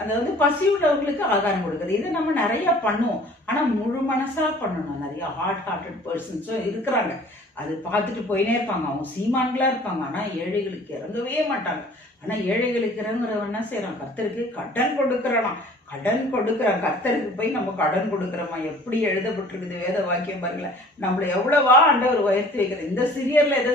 அந்த பசி உள்ளவங்களுக்கு ஆகாரம் கொடுக்குறது. இது நம்ம நிறைய பண்ணுவோம். ஆனா முழு மனசா பண்ணணும். நிறைய ஹார்ட்டட் பர்சன்ஸும் இருக்கிறாங்க. அது பார்த்துட்டு போயினே இருப்பாங்க. அவங்க சீமான்களா இருப்பாங்க. ஆனா ஏழைகளுக்கு இறங்கவே மாட்டாங்க. ஆனா ஏழைகளுக்கு இறங்குறவன் என்ன செய்யறான்? கர்த்தருக்கு கடன் கொடுக்கறானாம். கடன் கொடுக்குறான். கர்த்தருக்கு போய் நம்ம கடன் கொடுக்குறோமா? எப்படி எழுதப்பட்டிருக்குது வேத வாக்கியம் பாருங்களேன். நம்மள எவ்வளவா ஆண்டவர் உயர்த்தி வைக்கிறது. இந்த சிறியர்ல எதை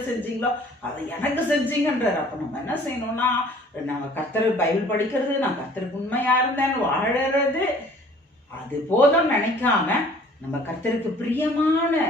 செஞ்சீங்களோ அதை எனக்கு செஞ்சீங்கன்றார். அப்ப நம்ம என்ன செய்யணும்னா, நம்ம கர்த்தர் பைபிள் படிக்கிறது, நான் கர்த்தருக்கு உண்மையா இருந்தேன் வாழறது, அது போதும் நினைக்காம நம்ம கர்த்தருக்கு பிரியமான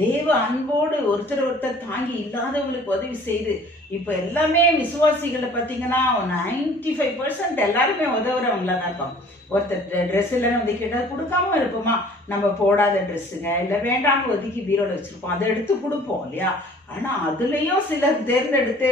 தேவ அன்போடு ஒருத்தர் தாங்கி இல்லாதவங்களுக்கு உதவி செய்து, இப்ப எல்லாமே விசுவாசிகளை பார்த்தீங்கன்னா 95% எல்லாருமே உதவுறவங்களா தான் இருப்பாங்க. ஒருத்தர் ட்ரெஸ் இல்லைன்னு வந்து கேட்டால் கொடுக்காம இருப்போமா? நம்ம போடாத ட்ரெஸ்ஸுங்க இல்லை வேண்டாம்னு ஒதுக்கி பீரோல வச்சிருப்போம், அதை எடுத்து கொடுப்போம் இல்லையா? ஆனா அதுலயும் சிலர் தேர்ந்தெடுத்து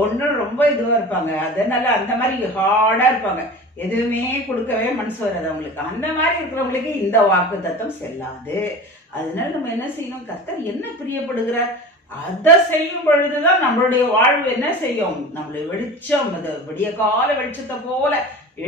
ஒன்றும் ரொம்ப இதுவா இருப்பாங்க. அதனால அந்த மாதிரி ஹார்டா இருப்பாங்க. எதுவுமே கொடுக்கவே மனசு வராது அவங்களுக்கு. அந்த மாதிரி இருக்கிறவங்களுக்கு இந்த வாக்கு தத்தம் செல்லாது. அதனால நம்ம என்ன செய்யணும்? கர்த்தர் என்ன பிரியப்படுகிறார் அதை செய்யும் பொழுதுதான் நம்மளுடைய வாழ்வு என்ன செய்யும்? நம்மளுடைய வெளிச்சம், அது விடிய கால வெளிச்சத்தை போல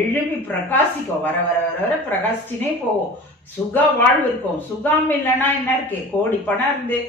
எழுப்பி பிரகாசிக்கும். வர வர வர வர பிரகாசிச்சுனே போவோம். சுக வாழ்வு இருக்கும். சுகம் இல்லைன்னா என்ன இருக்கு? கோடி பணம் இருந்து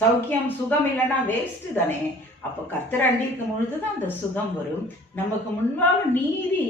சௌக்கியம் சுகம் இல்லைன்னா வேஸ்ட் தானே. அப்ப கர்த்தர் அண்டி இருக்கும் பொழுதுதான் அந்த சுகம் வரும். நமக்கு முன்பாக நீதி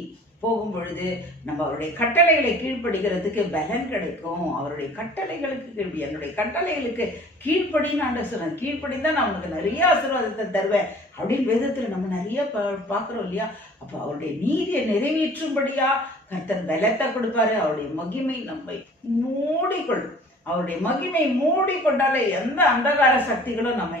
போகும் பொழுது நம்ம அவருடைய கட்டளைகளை கீழ்ப்படுகிறதுக்கு பலன் கிடைக்கும். அவருடைய கட்டளைகளுக்கு, என்னுடைய கட்டளைகளுக்கு கீழ்ப்படின்னு ஆண்டவர் சொல்றாங்க. கீழ்ப்படிதான் நான் உனக்கு நிறைய ஆசீர்வாதத்தை தருவேன் அப்படின்னு வேதத்துல நம்ம நிறைய பாக்குறோம் இல்லையா? அப்ப அவருடைய நீதியை நிறைவேற்றும்படியா கர்த்தர் பலத்தை கொடுப்பாரு. அவருடைய மகிமை நம்மை மூடிக்கொள்ளும். அவருடைய மகிமை மூடிக்கொண்டாலே எந்த அந்தகார சக்திகளும் நம்மை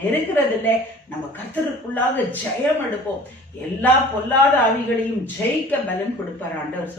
நெருங்கிறதில்லை. நம்ம கர்த்தருக்குள்ளாக ஜெயம் எடுப்போம். எல்லா பொல்லாத ஆவிகளையும் ஜெயிக்க பலன் கொடுப்பார் ஆண்டவர்.